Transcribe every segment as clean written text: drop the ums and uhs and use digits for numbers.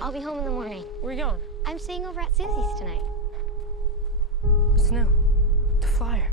I'll be home in the morning. Where you going? I'm staying over at Susie's tonight. What's new? The flyer.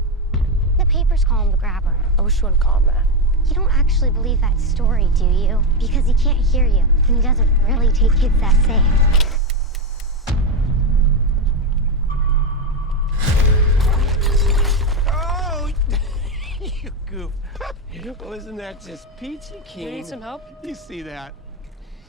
The papers call him the grabber. I wish you wouldn't call him that. You don't actually believe that story, do you? Because he can't hear you, and he doesn't really take kids that safe. Oh, you goof. Well, isn't that just peachy keen? You need some help? You see that?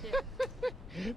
Yeah.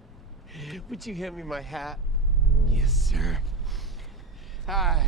Would you hand me my hat? Yes, sir. I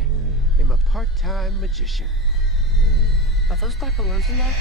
am a part-time magician. Are those black balloons in there?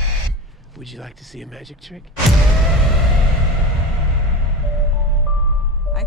Would you like to see a magic trick? I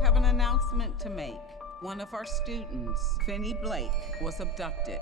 have an announcement to make. One of our students, Finney Blake, was abducted.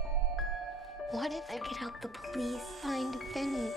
What if I could help the police find Finney?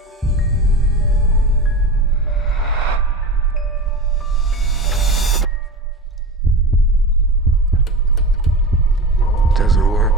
Doesn't work.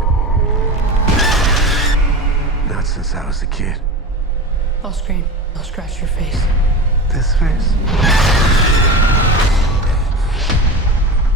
Not since I was a kid. I'll scream. I'll scratch your face. This face?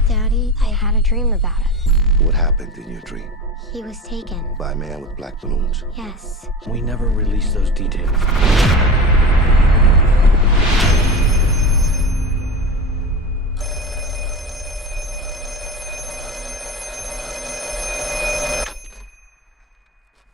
Daddy, I had a dream about it. What happened in your dream? He was taken. By a man with black balloons? Yes. We never released those details.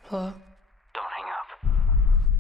Hello? Don't hang up.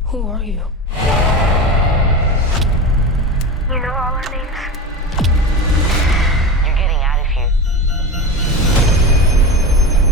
Who are you? You know all our names? You're getting out of here.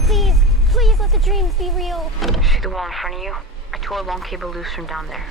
Please, please let the dreams be real. See the wall in front of you? I tore a long cable loose from down there.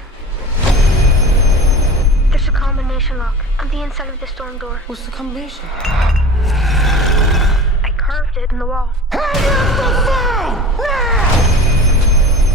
There's a combination lock on the inside of the storm door. What's the combination? I carved it in the wall.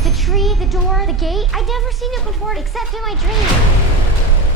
The tree, the door, the gate. I'd never seen it before except in my dreams.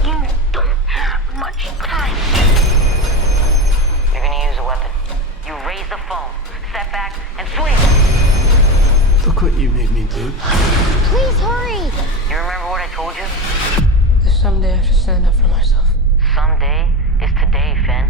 You don't have much time. You're gonna use a weapon. You raise the phone, step back, and swing. Look what you made me do. Please hurry. You remember what I told you? There's someday I have to stand up for myself. Someday is today, Finn.